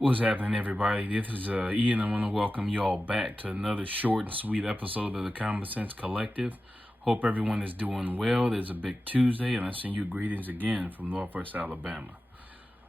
What's happening, everybody? This is Ian. I want to welcome you all back to another short and sweet episode of the Commonsense Collective. Hope everyone is doing well. It's a big Tuesday, and I send you greetings again from Northwest Alabama.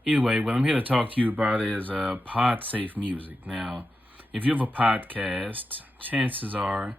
Either way, what I'm here to talk to you about is Podsafe music. Now, if you have a podcast, chances are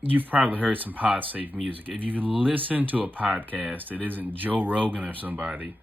you've probably heard some Podsafe music. If you listen to a podcast that isn't Joe Rogan or somebody,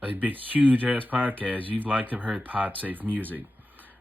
a big, huge ass podcast, you've likely heard Podsafe music.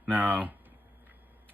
Now,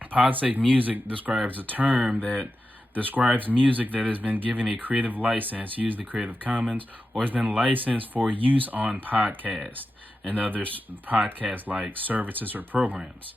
Podsafe music describes a term that describes music that has been given a creative license, usually Creative Commons, or has been licensed for use on podcasts and other podcast-like services or programs.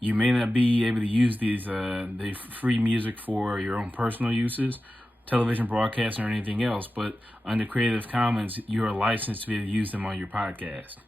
You may not be able to use the free music for your own personal uses, television broadcasting, or anything else, but under Creative Commons, you are licensed to be able to use them on your podcast.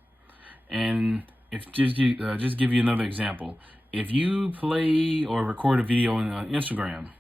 And if just give you another example, if you play or record a video on Instagram,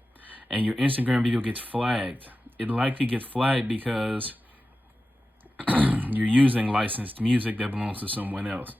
and your Instagram video gets flagged, it likely gets flagged because you're using licensed music that belongs to someone else.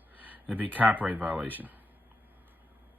It'd be a copyright violation.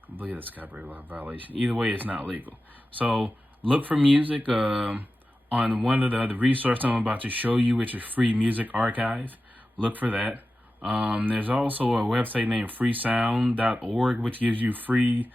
I believe that's a copyright violation. Either way, it's not legal. So look for music on one of the resources I'm about to show you, which is Free Music Archive. Look for that. There's also a website named freesound.org, which gives you free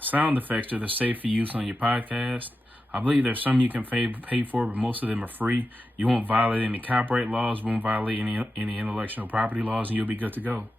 sound effects that are safe for use on your podcast. I believe there's some you can pay for, but most of them are free. You won't violate any copyright laws, won't violate any intellectual property laws, and you'll be good to go.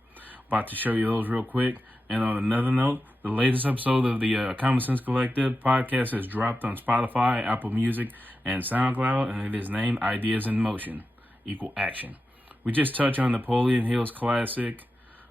About to show you those real quick. And on another note, the latest episode of the Common Sense Collective podcast has dropped on Spotify, Apple Music, and SoundCloud, and it is named Ideas in Motion = Action. We just touched on Napoleon Hill's classic,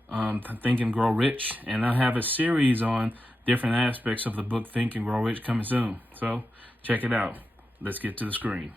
Think and Grow Rich, and I have a series on different aspects of the book Think and Grow Rich coming soon. So check it out. Let's get to the screen.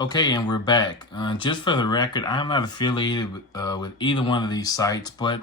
Okay, and we're back. Just for the record, I'm not affiliated with either one of these sites, but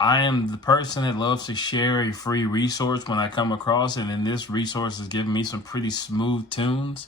I am the person that loves to share a free resource when I come across it, and this resource has given me some pretty smooth tunes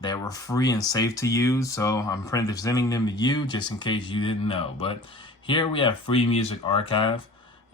that were free and safe to use, so I'm presenting them to you just in case you didn't know. But here we have Free Music Archive.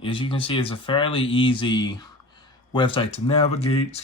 As you can see, it's a fairly easy website to navigate.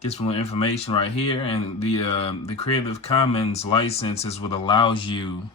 Gets some information right here, and the Creative Commons license is what allows you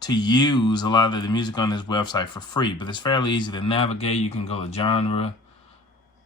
to use a lot of the music on this website for free, but it's fairly easy to navigate. You can go to genre.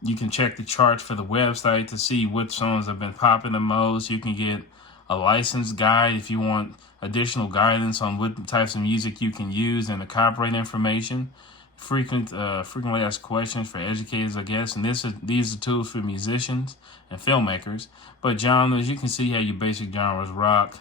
You can check the charts for the website to see what songs have been popping the most. You can get a license guide if you want additional guidance on what types of music you can use, and the copyright information. Frequently asked questions for educators, I guess, and these are tools for musicians and filmmakers. But genres, you can see how your basic genres: rock,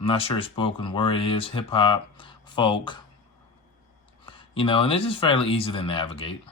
I'm not sure spoken word is, hip hop, folk, and it's just fairly easy to navigate.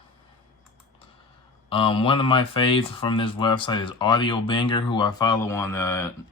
One of my faves from this website is Audio Banger, who I follow on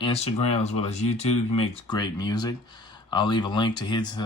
Instagram as well as YouTube. He makes great music. I'll leave a link to his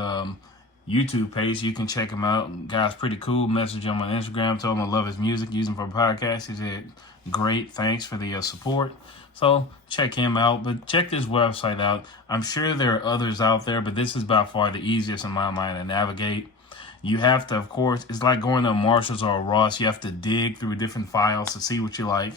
YouTube page so you can check him out. Guy's pretty cool. Message him on Instagram, told him I love his music, use him for a podcast. He said, great, thanks for the support. So check him out, but check this website out. I'm sure there are others out there, but this is by far the easiest in my mind to navigate. You have to, of course, it's like going to a Marshall's or a Ross. You have to dig through different files to see what you like.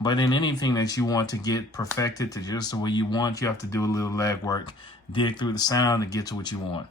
But in anything that you want to get perfected to just the way you want, you have to do a little legwork, dig through the sound to get to what you want.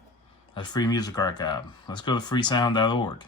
That's Free Music Archive. Let's go to freesound.org.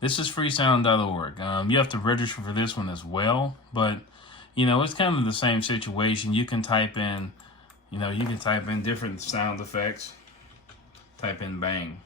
This is freesound.org. You have to register for this one as well, but it's kind of the same situation. You can type in, different sound effects. Type in bang,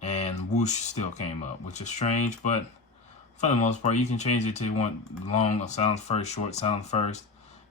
and whoosh still came up, which is strange, but for the most part, you can change it to you want long sounds first, short sound first.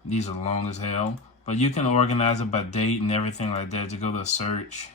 These are long as hell. But you can organize it by date and everything like that to go to search,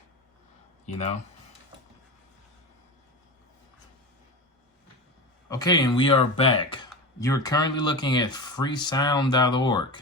Okay, and we are back. You're currently looking at freesound.org.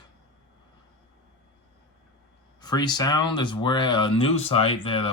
Freesound is where a new site that,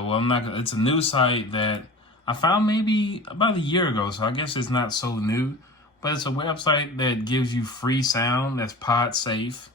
it's a new site that I found maybe about a year ago, so I guess it's not so new. But it's a website that gives you free sound that's Podsafe.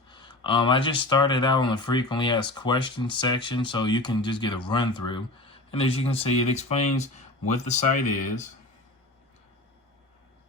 I just started out on the frequently asked questions section, so you can just get a run through. And as you can see, it explains what the site is.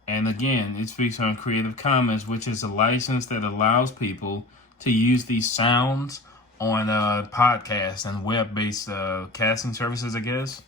And again, it speaks on Creative Commons, which is a license that allows people to use these sounds on podcasts and web-based casting services, I guess.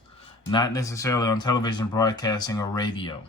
Not necessarily on television broadcasting or radio.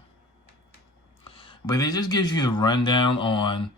But it just gives you the rundown on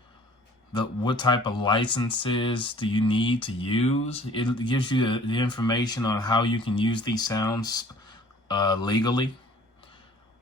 what type of licenses do you need to use. It gives you the information on how you can use these sounds legally.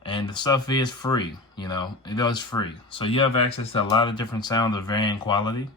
And the stuff is free, it is free. So you have access to a lot of different sounds of varying quality.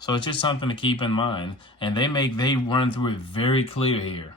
So it's just something to keep in mind. And they run through it very clear here.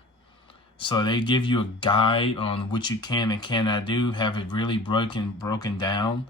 So they give you a guide on what you can and cannot do, have it really broken down.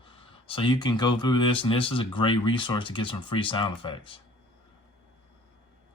So you can go through this, and this is a great resource to get some free sound effects.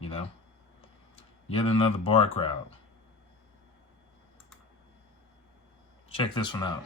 Yet another bar crowd. Check this one out.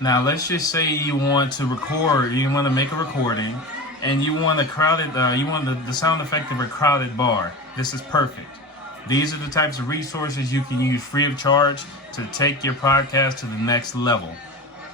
Now, let's just say you want to record, you want to make a recording, and you want a crowded, you want the sound effect of a crowded bar. This is perfect. These are the types of resources you can use free of charge to take your podcast to the next level.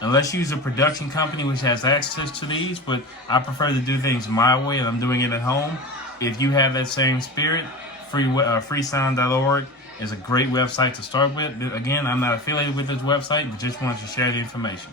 Unless you use a production company which has access to these, but I prefer to do things my way, and I'm doing it at home. If you have that same spirit, freesound.org is a great website to start with. Again, I'm not affiliated with this website, but just wanted to share the information.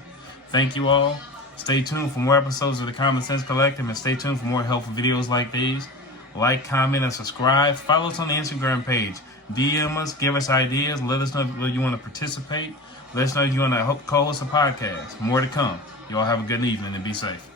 Thank you all. Stay tuned for more episodes of the Common Sense Collective, and stay tuned for more helpful videos like these. Like, comment, and subscribe. Follow us on the Instagram page. DM us, give us ideas, let us know if you want to participate. Let us know if you want to co-host a podcast. More to come. You all have a good evening and be safe.